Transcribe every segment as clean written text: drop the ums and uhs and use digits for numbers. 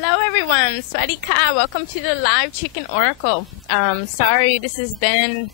Hello everyone, Swadika. Welcome to the live chicken oracle. Sorry, this has been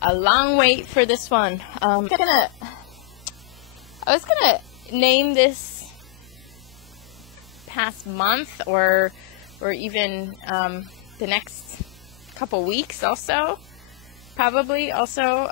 a long wait for this one. I was gonna name this past month or even the next couple weeks also, probably also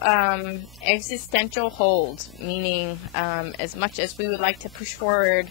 existential hold, meaning as much as we would like to push forward,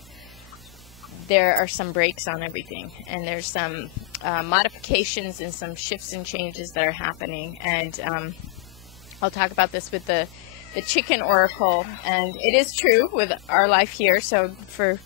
there are some breaks on everything, and there's some modifications and some shifts and changes that are happening. And I'll talk about this with the chicken oracle, and it is true with our life here. So for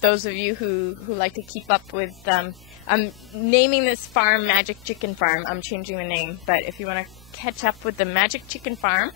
those of you who like to keep up with, I'm naming this farm Magic Chicken Farm. I'm changing the name, but if you want to catch up with the Magic Chicken Farm,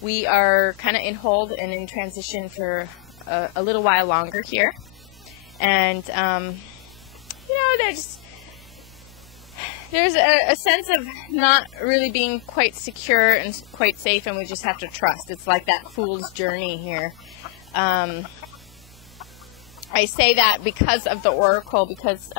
we are kind of in hold and in transition for a little while longer here. And, there's a sense of not really being quite secure and quite safe, and we just have to trust. It's like that fool's journey here. I say that because of the oracle, because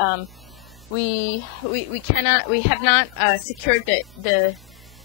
we have not secured the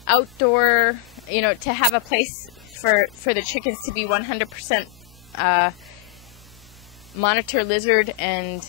outdoor, to have a place for the chickens to be 100% monitor lizard and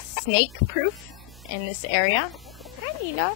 snake proof in this area. Hi, Nina.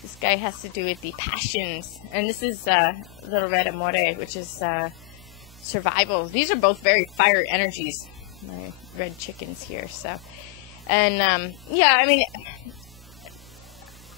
This guy has to do with the passions, and this is Little Red Amore, which is survival. These are both very fire energies, my red chickens here. So, and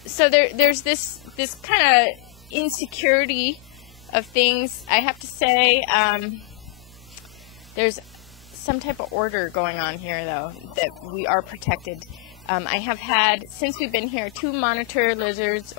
so there's this kind of insecurity of things. I have to say, there's some type of order going on here, though, that we are protected. I have had, since we've been here, 2 monitor lizards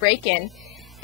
break in,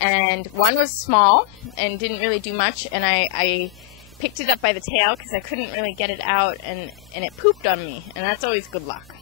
and one was small and didn't really do much, and I picked it up by the tail because I couldn't really get it out, and it pooped on me, and that's always good luck.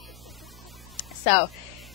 So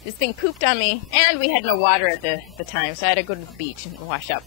this thing pooped on me, and we had no water at the time, so I had to go to the beach and wash up.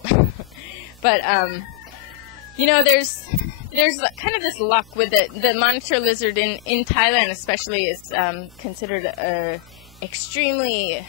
But there's kind of this luck with the monitor lizard in Thailand, especially, is considered a extremely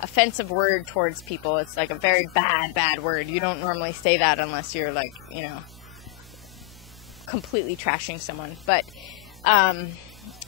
offensive word towards people. It's like a very bad word. You don't normally say that unless you're like, completely trashing someone. But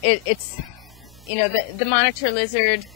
it's the monitor lizard,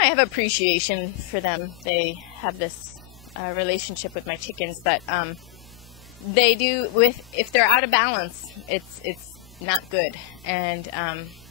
I have appreciation for them. They have this relationship with my chickens, but they do, if they're out of balance, it's not good. And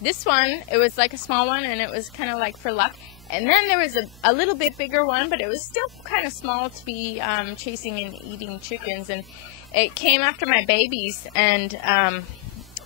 this one, it was like a small one, and it was kind of like for luck. And then there was a little bit bigger one, but it was still kind of small to be chasing and eating chickens. And it came after my babies, and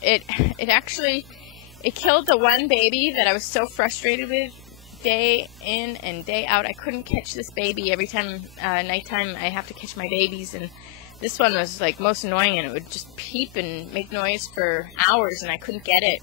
it killed the one baby that I was so frustrated with day in and day out. I couldn't catch this baby. Every time nighttime I have to catch my babies, and this one was like most annoying, and it would just peep and make noise for hours, and I couldn't get it.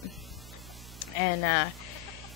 And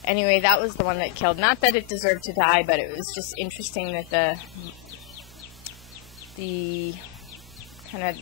anyway, that was the one that killed. Not that it deserved to die, but it was just interesting that the kind of,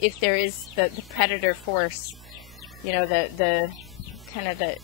if there is the predator force, the kind of the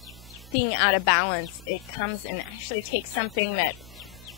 thing out of balance, it comes and actually takes something that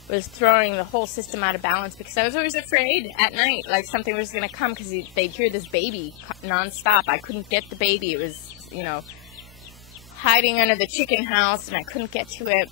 was throwing the whole system out of balance, because I was always afraid at night, like something was going to come, because they'd hear this baby nonstop. I couldn't get the baby. It was, hiding under the chicken house, and I couldn't get to it.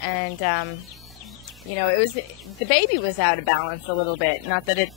And, it was, the baby was out of balance a little bit. Not that it,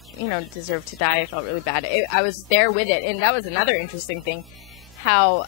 deserved to die. I felt really bad. I was there with it, and that was another interesting thing, how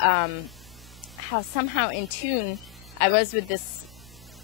somehow in tune I was with this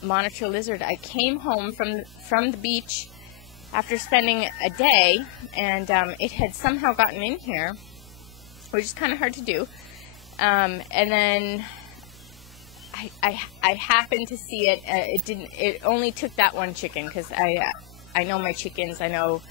monitor lizard. I came home from the beach after spending a day, and it had somehow gotten in here, which is kind of hard to do. And then I happened to see it. It only took that one chicken, because I know my chickens. I know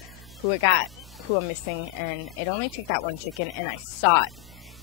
who I'm missing, and it only took that one chicken, and I saw it.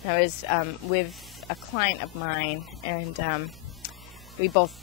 And I was with a client of mine, and we both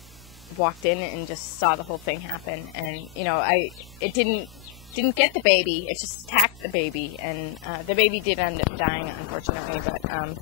walked in and just saw the whole thing happen. And it didn't get the baby, it just attacked the baby, and the baby did end up dying, unfortunately. But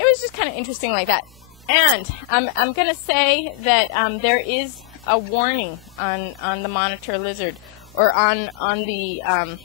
it was kind of interesting like that. And I'm going to say that there is a warning on the monitor lizard, or on the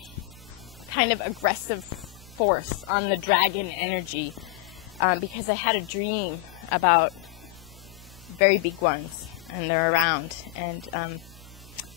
kind of aggressive force, on the dragon energy, because I had a dream about very big ones, and they're around, and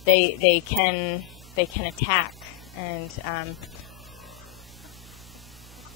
they can attack, and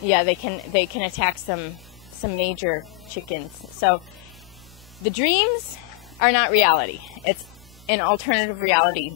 yeah, they can attack some major chickens. So the dreams are not reality. It's an alternative reality,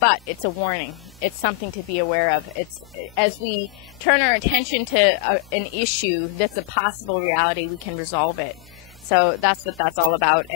but it's a warning. It's something to be aware of. It's, as we turn our attention to an issue that's a possible reality, we can resolve it. So that's what that's all about.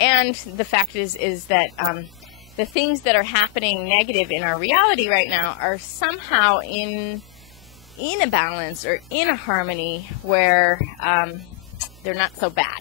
And the fact is that the things that are happening negative in our reality right now are somehow in a balance, or in a harmony, where they're not so bad.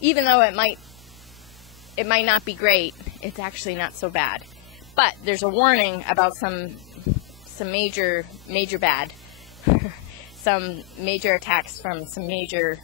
Even though it might not be great, it's actually not so bad. But there's a warning about some major bad, some major attacks from some major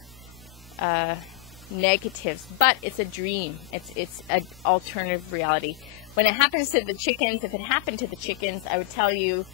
negatives. But it's a dream. It's an alternative reality. When it happens to the chickens, if it happened to the chickens, I would tell you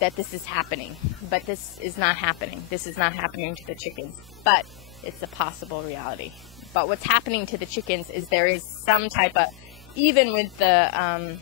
that this is happening. But this is not happening. This is not happening to the chickens. But it's a possible reality. But what's happening to the chickens is there is some type of, even with the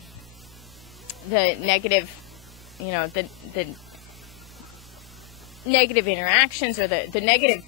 negative, you know, the negative interactions, or the negative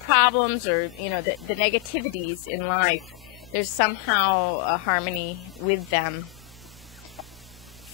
problems, or, you know, the negativities in life, there's somehow a harmony with them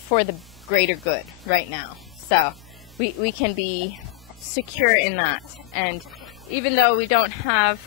for the greater good right now. So we can be secure in that. And even though we don't have,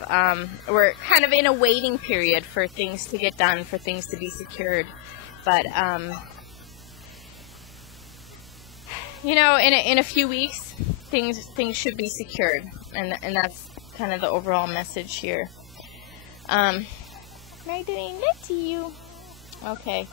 we're kind of in a waiting period for things to get done, for things to be secured. But, you know, in a few weeks, things should be secured. And that's kind of the overall message here. Am I doing that to you? Okay.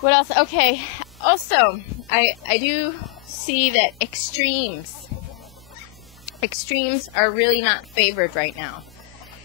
What else? Okay. Also, I do see that extremes are really not favored right now.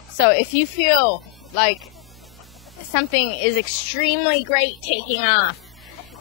So if you feel like something is extremely great taking off,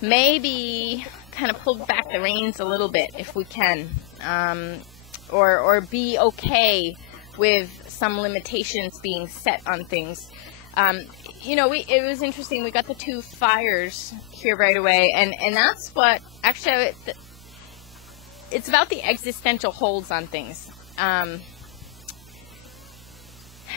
maybe kind of pull back the reins a little bit if we can, or be okay with some limitations being set on things. You know, it was interesting. We got the 2 fires here right away, and that's what actually it's about, the existential holds on things.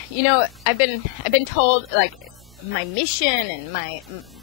You know, I've been told, like, my mission and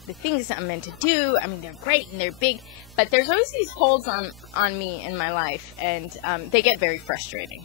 the things I'm meant to do, I mean, they're great and they're big, but there's always these holds on me in my life, and they get very frustrating.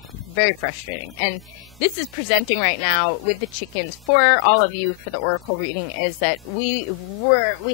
And this is presenting right now with the chickens for all of you for the oracle reading, is that we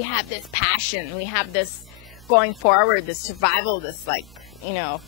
have this passion, we have this going forward, this survival, this, like, you know,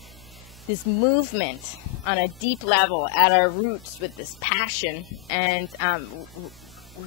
this movement on a deep level at our roots with this passion, and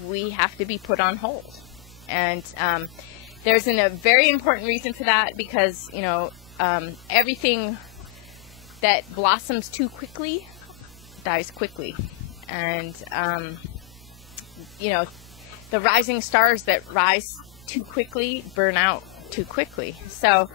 we have to be put on hold. And there's a very important reason for that, because, you know, everything that blossoms too quickly dies quickly. And, you know, the rising stars that rise too quickly burn out too quickly. So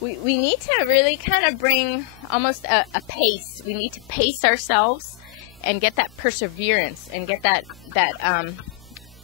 we need to really kind of bring almost a pace. We need to pace ourselves and get that perseverance and get that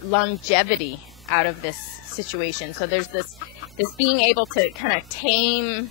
longevity out of this situation. So there's this being able to kind of tame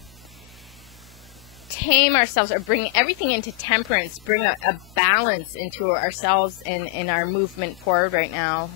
ourselves, or bring everything into temperance, bring a balance into ourselves and in our movement forward right now,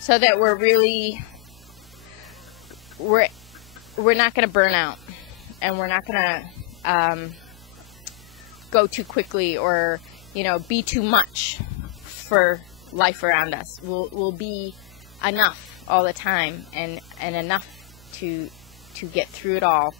so that we're not going to burn out, and we're not going to go too quickly, or, you know, be too much for life around us. We'll be enough all the time, and enough to get through it all,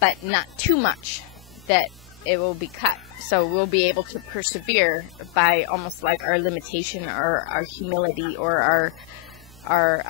but not too much that it will be cut. So we'll be able to persevere by almost like our limitation, or our humility, or our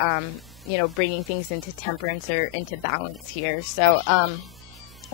you know, bringing things into temperance or into balance here. So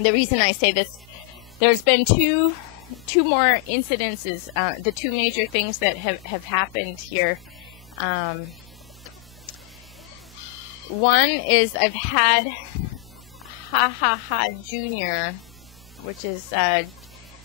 the reason I say this, there's been two more incidences, the two major things that have happened here. One is I've had Junior, which is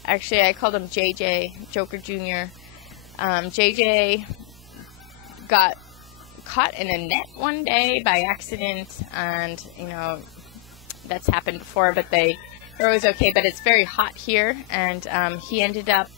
actually I called him JJ, Joker Junior. JJ got caught in a net one day by accident, and you know that's happened before, but they're always okay. But it's very hot here, and he ended up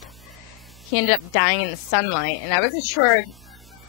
dying in the sunlight, and I wasn't sure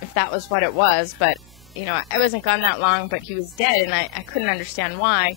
if that was what it was, but you know, I wasn't gone that long, but he was dead, and I couldn't understand why.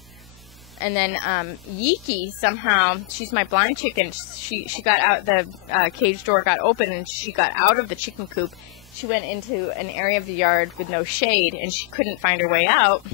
And then Yiki, somehow, she's my blind chicken, she got out, the cage door got open, and she got out of the chicken coop. She went into an area of the yard with no shade, and she couldn't find her way out.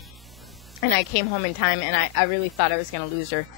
And I came home in time, and I really thought I was going to lose her.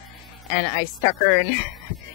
And I stuck her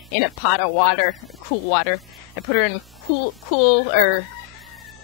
in a pot of water, cool water. I put her in cool or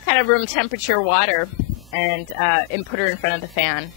kind of room temperature water, and put her in front of the fan.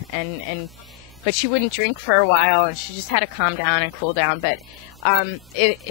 But she wouldn't drink for a while, and she just had to calm down and cool down. But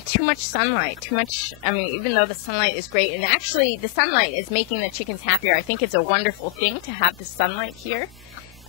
too much sunlight, too much. I mean, even though the sunlight is great, and actually the sunlight is making the chickens happier. I think it's a wonderful thing to have the sunlight here.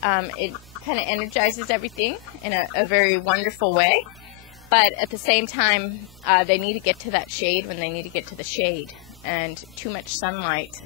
It kind of energizes everything in a very wonderful way. But at the same time, they need to get to that shade when they need to get to the shade. And too much sunlight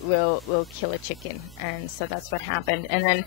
will kill a chicken, and so that's what happened. And then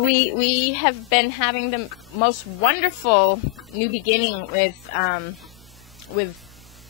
we have been having the most wonderful new beginning with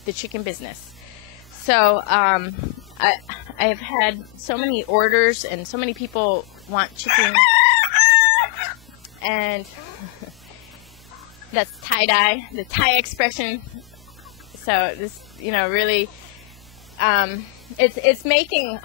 the chicken business. So I have had so many orders, and so many people want chicken, and that's tie-dye, the Thai expression. So this, you know, really it's making,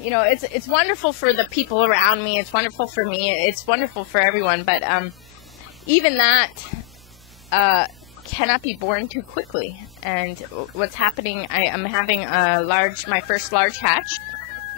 you know, it's wonderful for the people around me, it's wonderful for me, it's wonderful for everyone, but even that cannot be born too quickly. And what's happening, I'm having my first large hatch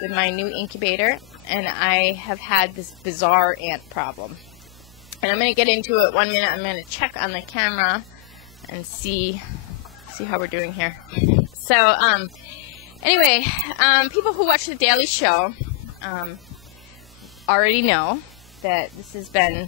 with my new incubator, and I have had this bizarre ant problem. And I'm going to get into it 1 minute. I'm going to check on the camera and see how we're doing here. So, anyway, people who watch The Daily Show already know that this has been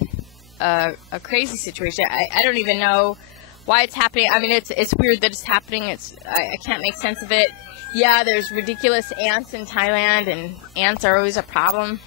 a crazy situation. I don't even know why it's happening. I mean, it's weird that it's happening. I can't make sense of it. Yeah, there's ridiculous ants in Thailand, and ants are always a problem.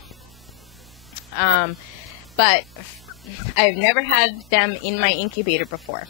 But I've never had them in my incubator before.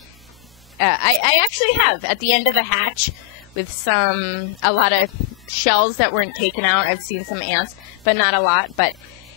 I actually have at the end of a hatch with a lot of shells that weren't taken out. I've seen some ants, but not a lot. But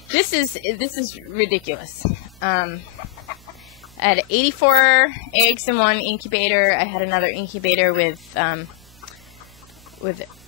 this is ridiculous. I had 84 eggs in one incubator. I had another incubator with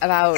about,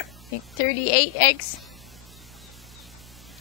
I think, 38 eggs.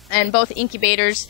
And both incubators,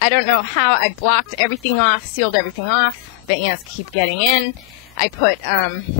I don't know how, I blocked everything off, sealed everything off. The ants keep getting in. I put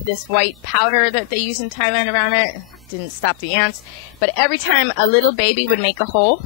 this white powder that they use in Thailand around it. Didn't stop the ants. But every time a little baby would make a hole,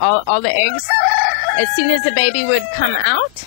all the eggs, as soon as the baby would come out,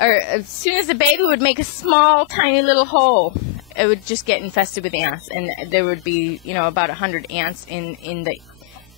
or as soon as the baby would make a small, tiny little hole, it would just get infested with ants. And there would be, you know, about 100 ants in the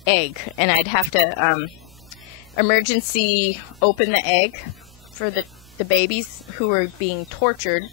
egg. And I'd have to emergency open the egg for the babies who were being tortured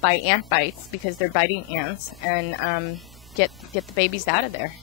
by ant bites because they're biting ants, and get the babies out of there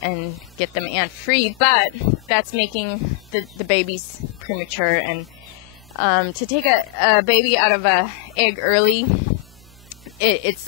and get them ant free. But that's making the babies premature, and to take a baby out of a egg early, it's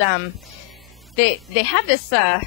they have this a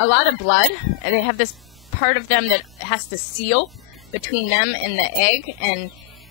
lot of blood, and they have this part of them that has to seal between them and the egg, and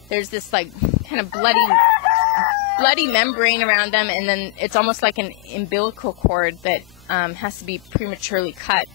there's this like kind of bloody membrane around them, and then it's almost like an umbilical cord that has to be prematurely cut,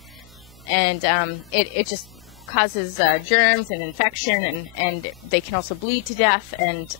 and it just causes germs and infection, and they can also bleed to death, and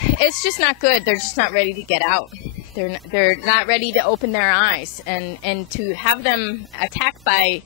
it's just not good. They're just not ready to get out. They're not ready to open their eyes, and to have them attacked by,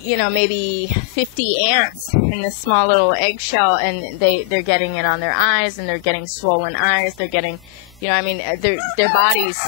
you know, maybe 50 ants in this small little eggshell, and they're getting it on their eyes, and they're getting swollen eyes. They're getting, you know, I mean, their bodies,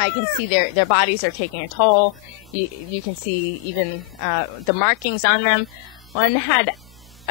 I can see their bodies are taking a toll. You can see even the markings on them. One had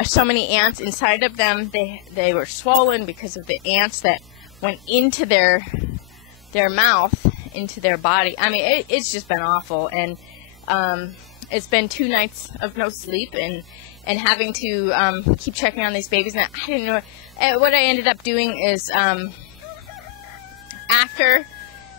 so many ants inside of them. They were swollen because of the ants that went into their mouth, into their body. I mean, it's just been awful. And it's been 2 nights of no sleep, and having to keep checking on these babies. Now, I didn't know what I ended up doing is after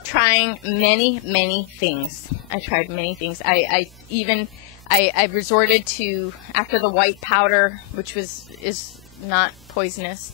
trying many things. I tried many things. I resorted to, after the white powder, which is not poisonous,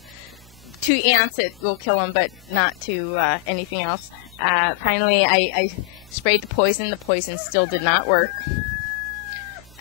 to ants it will kill them, but not to anything else. Finally, I sprayed the poison. The poison still did not work,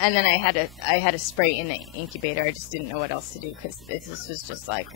and then I had to spray in the incubator. I just didn't know what else to do, because this was just like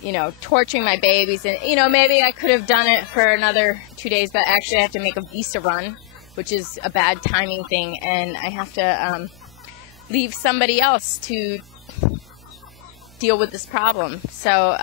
you know, torturing my babies. And, you know, maybe I could have done it for another 2 days, but actually I have to make a visa run, which is a bad timing thing, and I have to leave somebody else to deal with this problem. So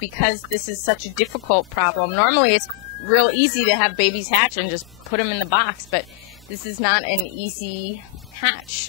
because this is such a difficult problem, normally it's real easy to have babies hatch and just put them in the box, but this is not an easy hatch.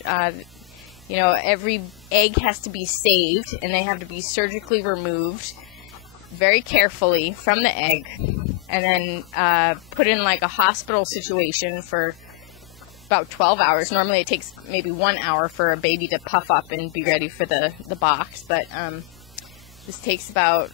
You know, every egg has to be saved, and they have to be surgically removed very carefully from the egg, and then put in like a hospital situation for about 12 hours. Normally it takes maybe 1 hour for a baby to puff up and be ready for the box, but this takes about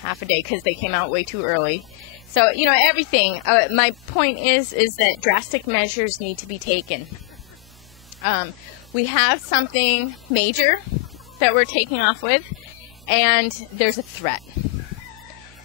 half a day because they came out way too early. So, you know, everything. My point is that drastic measures need to be taken. We have something major that we're taking off with, and there's a threat.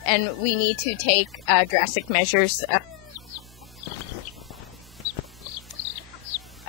And we need to take drastic measures.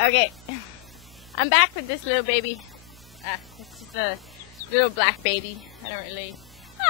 Okay, I'm back with this little baby. It's just a little black baby. I don't really...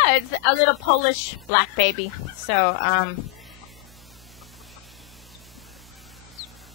it's a little Polish black baby. So,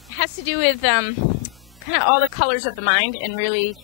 it has to do with kind of all the colors of the mind, and really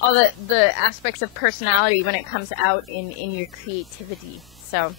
all the aspects of personality when it comes out in your creativity. So,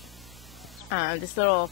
this little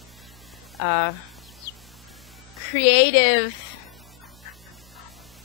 creative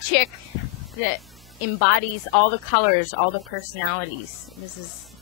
chick that embodies all the colors, all the personalities. This is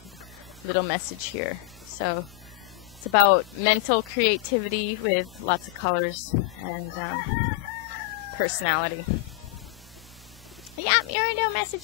a little message here. So it's about mental creativity with lots of colors and personality. Yeah, your little message.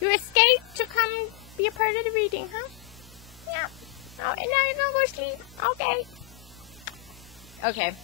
You escaped to come be a part of the reading, huh? Yeah. Oh, and now you're gonna go to sleep. Okay. Okay.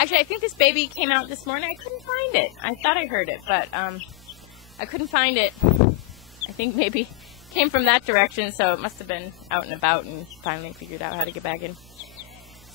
Actually, I think this baby came out this morning. I couldn't find it. I thought I heard it, but I couldn't find it. I think maybe it came from that direction, so it must have been out and about and finally figured out how to get back in.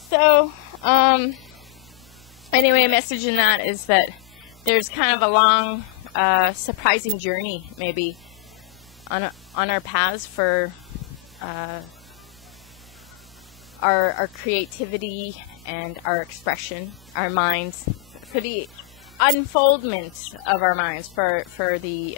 So, anyway, a message in that is that there's kind of a long, surprising journey, maybe, on our paths for our creativity and our expression, our minds, for the unfoldment of our minds, for the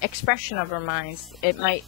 expression of our minds. It might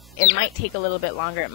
take a little bit longer.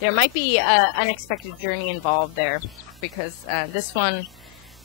There might be an unexpected journey involved there, because this one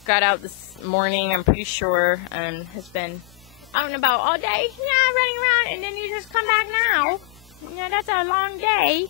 got out this morning, I'm pretty sure, and has been out and about all day. Yeah, running around, and then you just come back now. Yeah, that's a long day.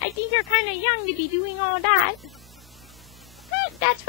I think you're kind of young to be doing all that. But that's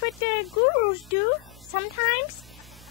what the gurus do. Sometimes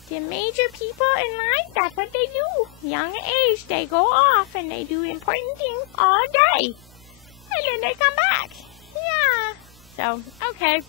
the major people in life, that's what they do. Young age, they go off and they do important things all day, and then they come back. Yeah. So, okay.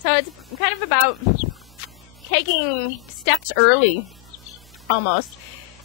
So it's kind of about taking steps early, almost,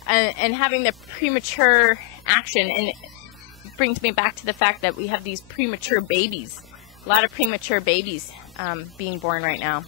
and having the premature action. And it brings me back to the fact that we have these premature babies, a lot of premature babies being born right now.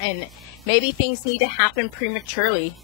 And maybe things need to happen prematurely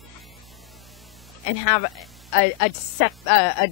and have a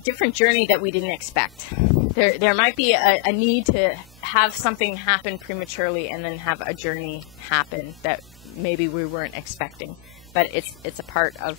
different journey that we didn't expect. There might be a need to have something happen prematurely and then have a journey happen that maybe we weren't expecting. but it's a part of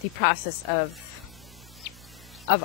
the process of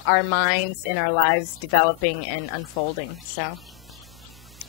our minds and our lives developing and unfolding. So,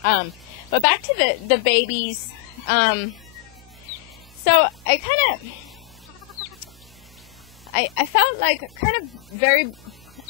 but back to the babies. So I felt like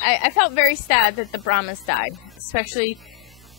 I felt very sad that the Brahmas died, especially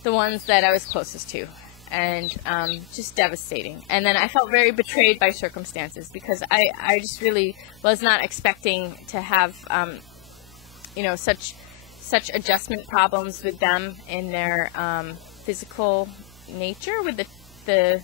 the ones that I was closest to, and just devastating. And then I felt very betrayed by circumstances, because I just really was not expecting to have such adjustment problems with them in their physical nature with the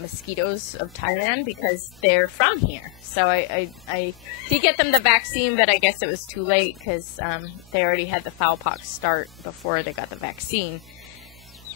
mosquitoes of Thailand, because they're from here. So I did get them the vaccine, but I guess it was too late, because they already had the fowl pox start before they got the vaccine.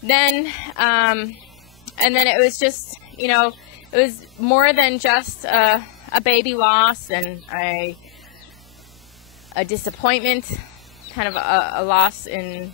Then and then it was just, it was more than just a baby loss and a disappointment, kind of a loss in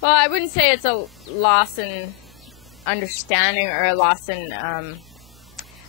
well, I wouldn't say it's a loss in understanding or a loss in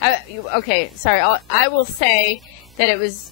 okay, sorry, I will say that it was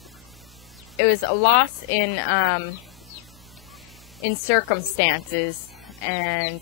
a loss in circumstances and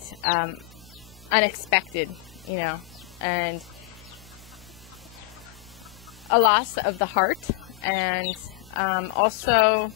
unexpected, and a loss of the heart, and also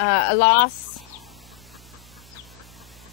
a loss,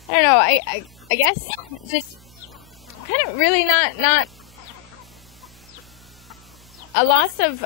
I don't know, I guess just kind of really not a loss of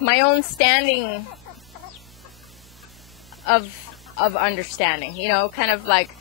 my own standing of understanding, kind of like,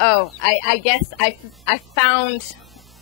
oh, I guess I found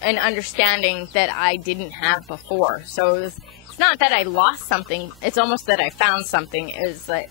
an understanding that I didn't have before. So it's not that I lost something, it's almost that I found something. Is that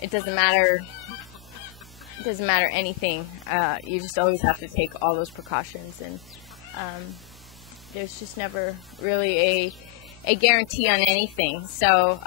it doesn't matter anything. You just always have to take all those precautions, and there's just never really a guarantee on anything. So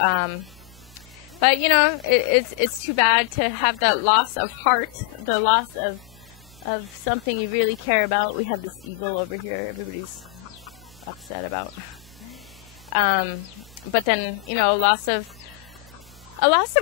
but it's too bad to have that loss of heart, the loss of something you really care about. We have this eagle over here everybody's upset about. But then, a loss of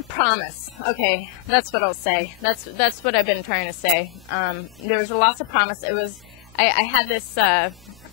promise. Okay, that's what I'll say. That's what I've been trying to say. There was a loss of promise. It was, I had this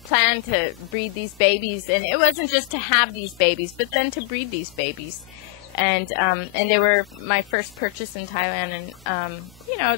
plan to breed these babies, and it wasn't just to have these babies, but then to breed these babies. And they were my first purchase in Thailand, and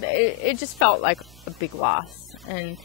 it just felt like a big loss. And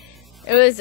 it was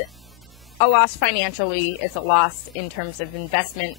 a loss financially, it's a loss in terms of investment,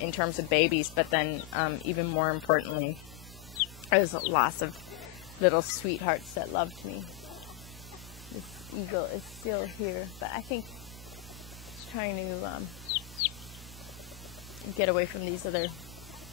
in terms of babies, but then even more importantly, it was a loss of little sweethearts that loved me. This eagle is still here, but I think it's trying to get away from these other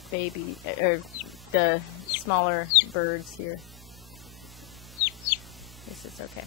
baby, or the smaller birds here. This is okay.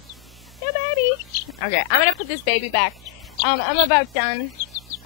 No baby! Okay, I'm gonna put this baby back. I'm about done.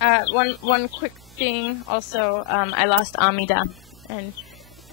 One quick thing also, I lost Amida, and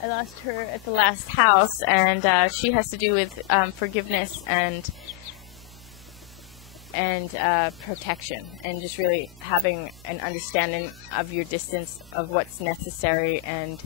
I lost her at the last house, and she has to do with forgiveness and protection, and just really having an understanding of your distance, of what's necessary, and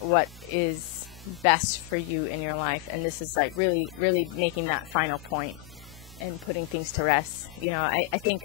what is best for you in your life. And this is like really making that final point and putting things to rest. I think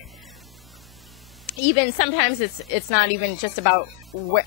even sometimes it's not even just about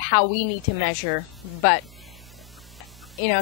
how we need to measure, but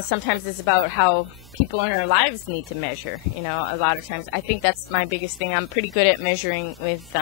sometimes it's about how people in our lives need to measure. A lot of times, I think that's my biggest thing. I'm pretty good at measuring with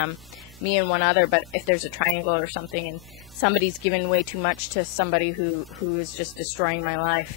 me and one other, but if there's a triangle or something and somebody's given way too much to somebody who is just destroying my life,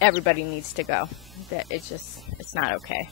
everybody needs to go. That it's not okay.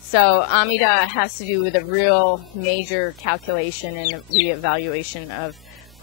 So Amida has to do with a real major calculation and a reevaluation of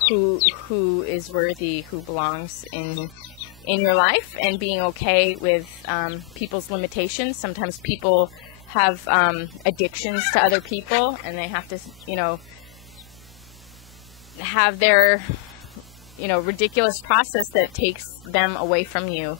who is worthy, who belongs in your life, and being okay with people's limitations. Sometimes people have addictions to other people, and they have to, have their ridiculous process that takes them away from you.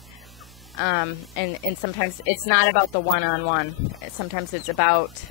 And sometimes it's not about the one-on-one. Sometimes it's about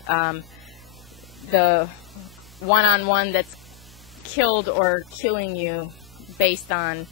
the one-on-one that's killed or killing you based on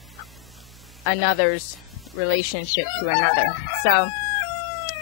another's relationship to another. So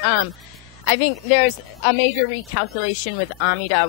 I think there's a major recalculation with Amida,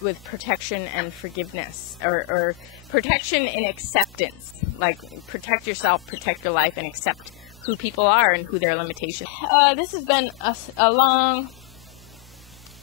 with protection and forgiveness, or protection and acceptance. Like, protect yourself, protect your life, and accept who people are and who their limitations. This has been a long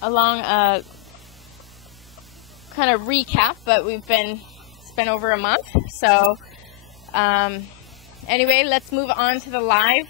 kind of recap, but it's been over a month. So anyway, let's move on to the live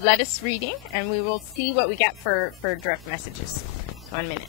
lettuce reading, and we will see what we get for direct messages. 1 minute.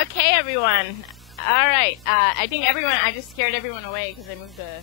Okay, everyone. All right. I think I just scared everyone away because I moved a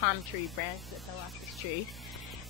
palm tree branch that fell off this tree.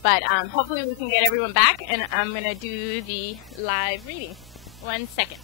But hopefully we can get everyone back, and I'm going to do the live reading. 1 second.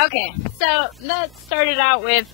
Okay, so let's start it out with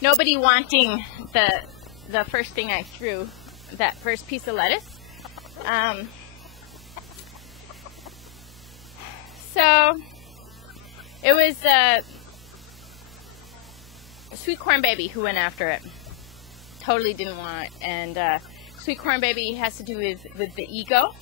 nobody wanting the first thing I threw, that first piece of lettuce. So it was a sweet corn baby who went after it. Totally didn't want it. And sweet corn baby has to do with the ego,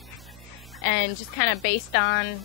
and just kind of based on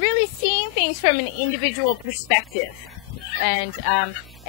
really seeing things from an individual perspective, and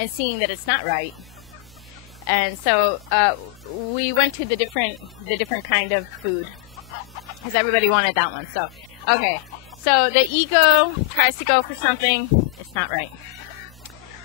seeing that it's not right. And so we went to the different kind of food, because everybody wanted that one. So okay, so the ego tries to go for something, it's not right.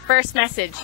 First message.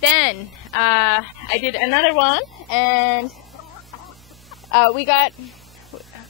Then I did another one, and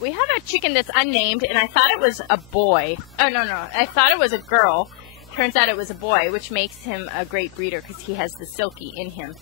we have a chicken that's unnamed, and I thought it was a boy. Oh, no, I thought it was a girl. Turns out it was a boy, which makes him a great breeder because he has the silky in him.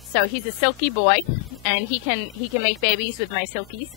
So he's a silky boy, and he can make babies with my silkies,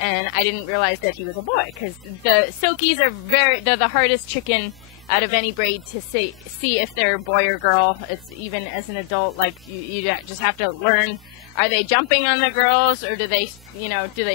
and I didn't realize that he was a boy, because the silkies are they're the hardest chicken out of any breed to see if they're boy or girl. It's even as an adult, like you just have to learn, are they jumping on the girls, or do they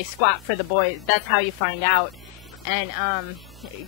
squat for the boys? That's how you find out. And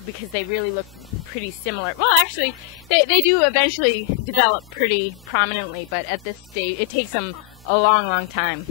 because they really look pretty similar. Well, actually, they do eventually develop pretty prominently, but at this stage, it takes them a long time.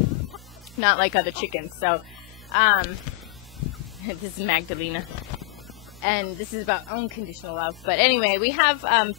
Not like other chickens. So, this is Magdalena, and this is about unconditional love. But anyway, we had the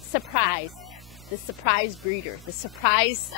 surprise breeder, the surprise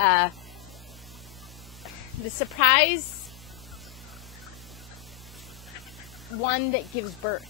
one that gives birth.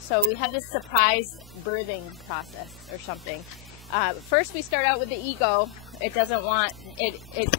So we have this surprise birthing process or something. First, we start out with the ego. It doesn't want it. It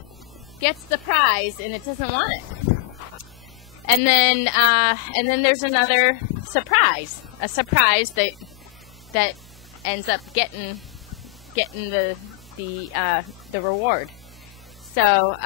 gets the prize, and it doesn't want it. And then there's another surprise, a surprise that ends up getting the reward. So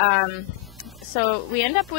we end up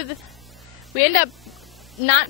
not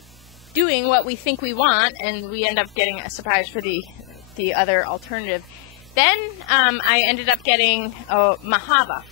doing what we think we want, and we end up getting a surprise for the other alternative. Then I ended up getting Mahava,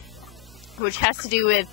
which has to do with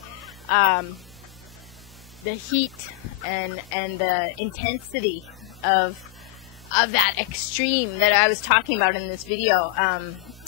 the heat and the intensity of that extreme that I was talking about in this video.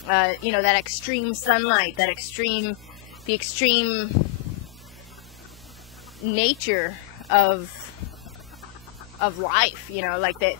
That extreme sunlight, the extreme nature of life, like the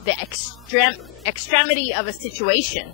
extremity of a situation.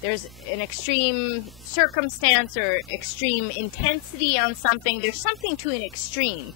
There's an extreme circumstance or extreme intensity on something. There's something to an extreme,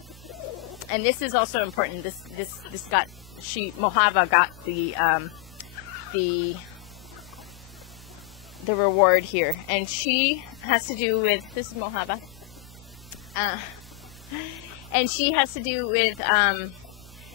and this is also important. Mohava got the reward here, and she has to do with, this is Mohava, and she has to do with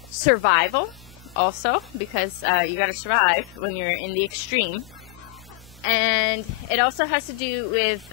survival also, because you got to survive when you're in the extreme. And it also has to do with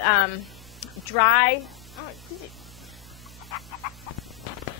dry.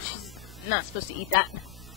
She's not supposed to eat that.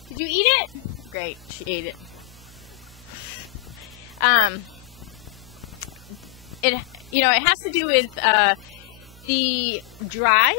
Did you eat it? Great, she ate it. It has to do with the dry,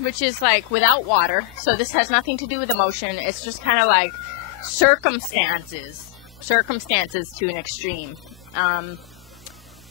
which is like without water. So this has nothing to do with emotion. It's just kind of like circumstances to an extreme.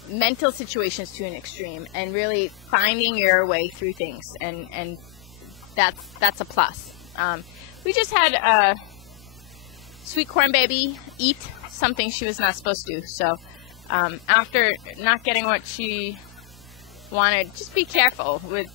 Mental situations to an extreme, and really finding your way through things, and that's a plus. We just had sweet corn baby eat something she was not supposed to, so after not getting what she wanted, just be careful with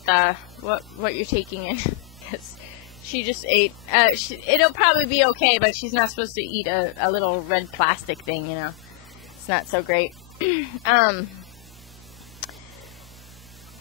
what you're taking in, because she just ate. It'll probably be okay, but she's not supposed to eat a little red plastic thing. It's not so great.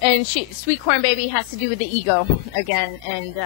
And sweet corn baby has to do with the ego again, and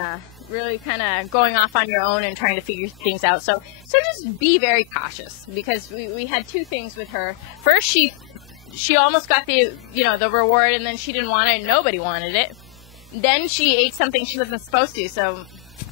really kind of going off on your own and trying to figure things out. So just be very cautious, because we had two things with her. First, she almost got the reward, and then she didn't want it, and nobody wanted it. Then she ate something she wasn't supposed to. So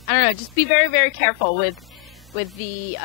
I don't know, just be very, very careful with the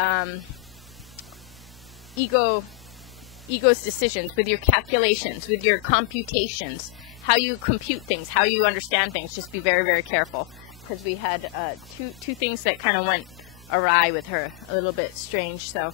ego's decisions, with your calculations, with your computations, how you compute things, how you understand things. Just be very, very careful, because we had two things that kind of went awry with her, a little bit strange. So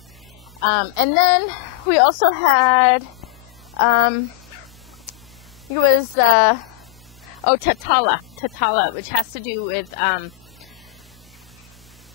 and then we also had it was Tatala, which has to do with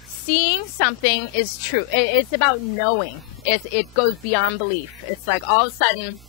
seeing something is true. It's about knowing. It goes beyond belief. It's like all of a sudden,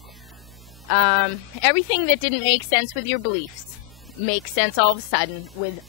everything that didn't make sense with your beliefs makes sense all of a sudden with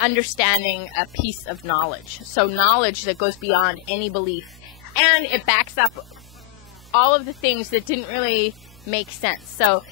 understanding a piece of knowledge. So knowledge that goes beyond any belief, and it backs up all of the things that didn't really make sense. So,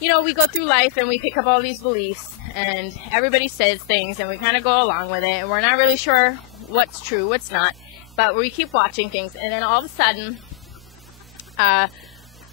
we go through life and we pick up all these beliefs, and everybody says things, and we kind of go along with it, and we're not really sure what's true, what's not. But we keep watching things, and then all of a sudden,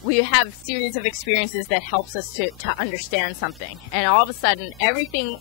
we have a series of experiences that helps us to understand something. And all of a sudden, everything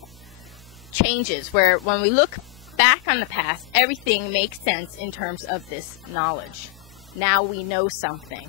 changes, where when we look back on the past, everything makes sense in terms of this knowledge. Now we know something,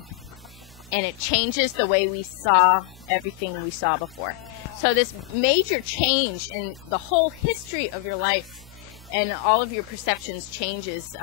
and it changes the way we saw everything we saw before. So this major change in the whole history of your life and all of your perceptions changes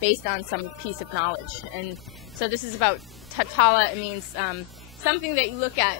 based on some piece of knowledge. And so this is about Tatala. It means something that you look at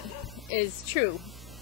is true,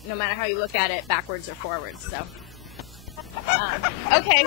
no matter how you look at it, backwards or forwards. So, okay.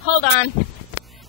Hold on.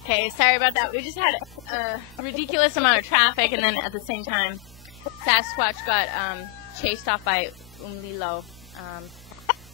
Okay, sorry about that. We just had a ridiculous amount of traffic, and then at the same time, Sasquatch got chased off by Umlilo.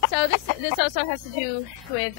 So this also has to do with,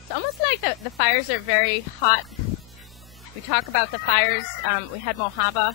it's almost like the fires are very hot. We talk about the fires. We had Mohaba,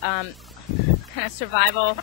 kind of survival.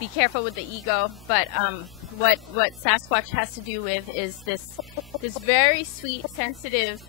Be careful with the ego. But what Sasquatch has to do with is this very sweet, sensitive,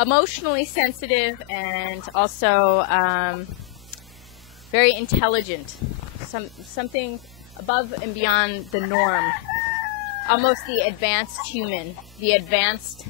emotionally sensitive, and also very intelligent. Something above and beyond the norm. Almost the advanced human, the advanced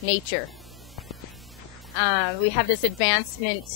nature. We have this advancement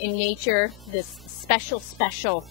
in nature, this special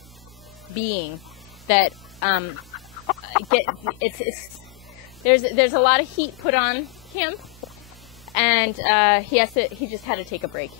being that there's a lot of heat put on him, and he just had to take a break.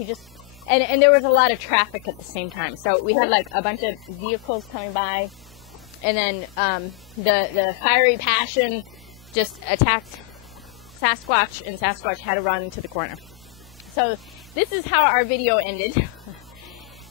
And there was a lot of traffic at the same time, so we had like a bunch of vehicles coming by, and then the fiery passion just attacked Sasquatch, and Sasquatch had to run into the corner. So this is how our video ended.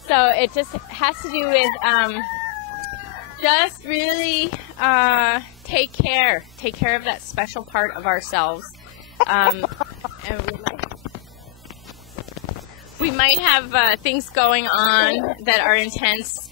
So it just has to do with just really take care of that special part of ourselves. And we might have things going on that are intense.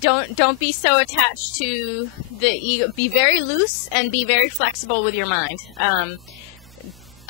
Don't be so attached to the ego. Be very loose and be very flexible with your mind.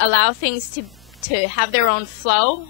Allow things to have their own flow.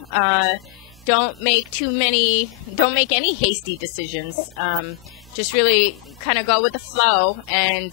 Don't make any hasty decisions. Just really kind of go with the flow, and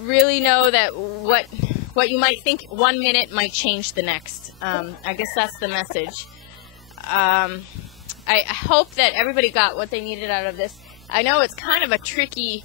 really know that what you might think one minute might change the next. I guess that's the message. I hope that everybody got what they needed out of this. I know it's kind of a tricky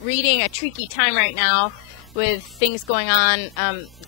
reading, a tricky time right now with things going on,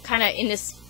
kind of in this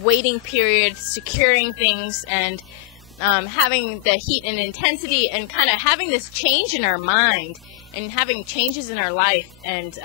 waiting period, securing things, and having the heat and intensity, and kind of having this change in our mind, and having changes in our life, and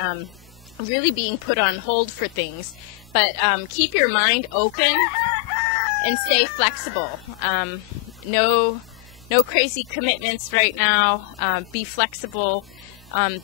really being put on hold for things. But keep your mind open and stay flexible. No crazy commitments right now. Be flexible.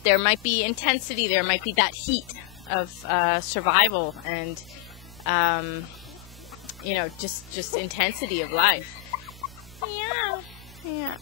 There might be intensity. There might be that heat of survival, and just intensity of life. Yeah.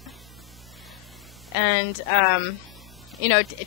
And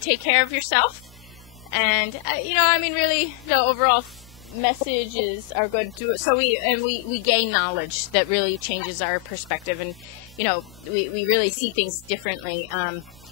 take care of yourself. And really, the overall messages are good. So we gain knowledge that really changes our perspective, and we really see things differently.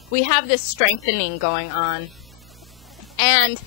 We have this strengthening going on, and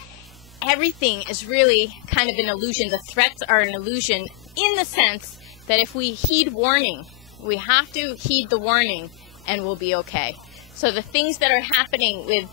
everything is really kind of an illusion. The threats are an illusion, in the sense that if we heed warning, we have to heed the warning, and we'll be okay. So the things that are happening with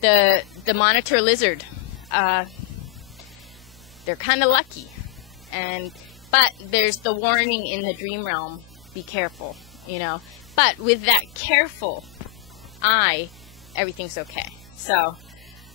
the monitor lizard, they're kind of lucky, but there's the warning in the dream realm: be careful, But with that careful eye, everything's okay. So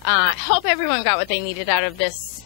I hope everyone got what they needed out of this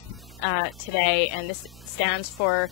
today, and this stands for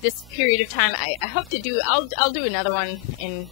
this period of time. I hope to do. I'll do another one in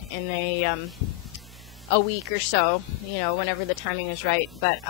a week or so, whenever the timing is right. But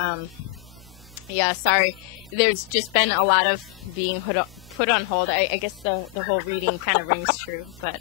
yeah, sorry. There's just been a lot of being put on hold. I guess the whole reading kind of rings true, but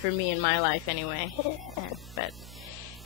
for me in my life anyway. But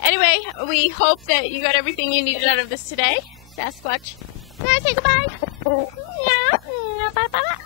anyway, we hope that you got everything you needed out of this today. Sasquatch, can I say goodbye? Yeah, bye-bye.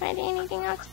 Ready, anything else?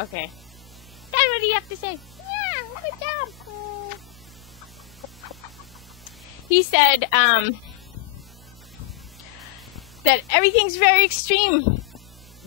Okay. That's what you have to say. Yeah, good job. He said that everything's very extreme.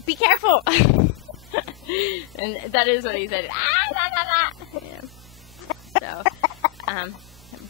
Be careful. And that is what he said. Yeah. So,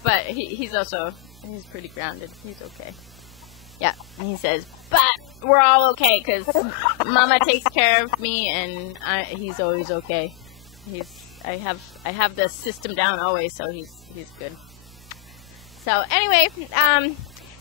but he's pretty grounded. He's okay. Yeah, he says, but we're all okay because Mama takes care of me, and he's always okay. I have the system down always, so he's good. So anyway,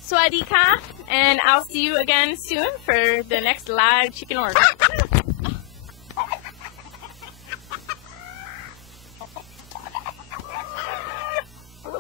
Sawasdee ka, and I'll see you again soon for the next live chicken order.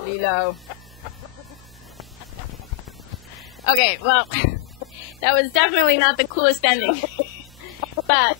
Lilo. Okay, well, that was definitely not the coolest ending, but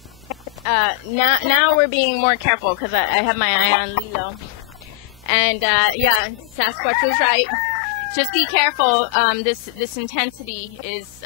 now we're being more careful because I have my eye on Lilo, and yeah, Sasquatch was right. Just be careful. This intensity is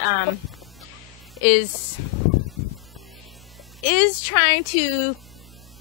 trying to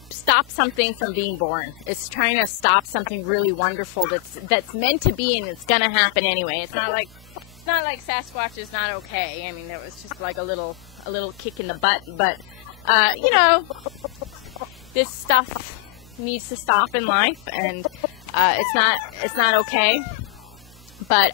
stop something from being born. It's trying to stop something really wonderful that's meant to be, and it's gonna happen anyway. It's not like Sasquatch is not okay. I mean, there was just like a little kick in the butt, but you know, this stuff needs to stop in life, and it's not okay. But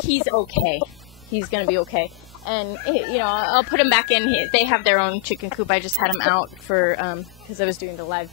he's okay. He's gonna be okay. And you know, I'll put him back in. They have their own chicken coop. I just had him out for because I was doing the live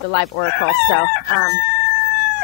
oracle. So,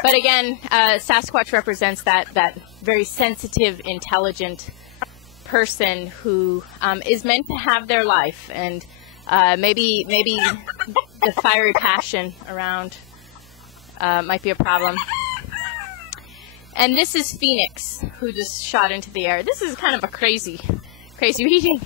but again, Sasquatch represents that very sensitive, intelligent person who is meant to have their life, and maybe the fiery passion around might be a problem. And this is Phoenix, who just shot into the air. This is kind of a crazy reading,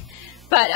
but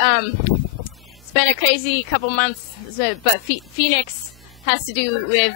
it's been a crazy couple months. But Phoenix has to do with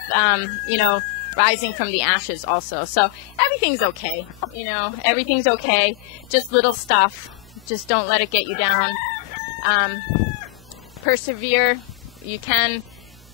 you know, rising from the ashes also. So everything's okay. You know, everything's okay. Just little stuff. Just don't let it get you down. Persevere. You can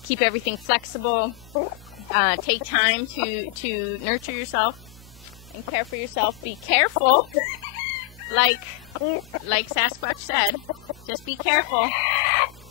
keep everything flexible. Take time to nurture yourself and care for yourself. Be careful, like Sasquatch said. Just be careful.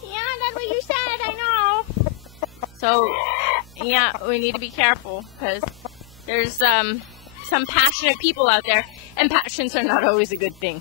Yeah, that's what you said. I know. So yeah, we need to be careful because there's some passionate people out there, and passions are not always a good thing.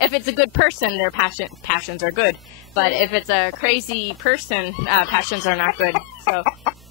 If it's a good person, their passions are good. But if it's a crazy person, passions are not good. So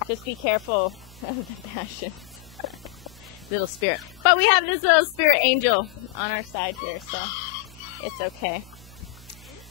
just be careful of the passions. Little spirit. But we have this little spirit angel on our side here, so it's okay.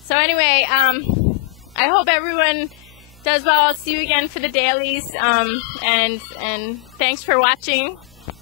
So anyway, I hope everyone does well. I'll see you again for the dailies. And thanks for watching.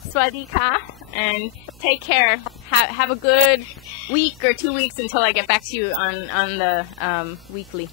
Sawasdee ka, and take care. Have a good week or 2 weeks until I get back to you on the weekly.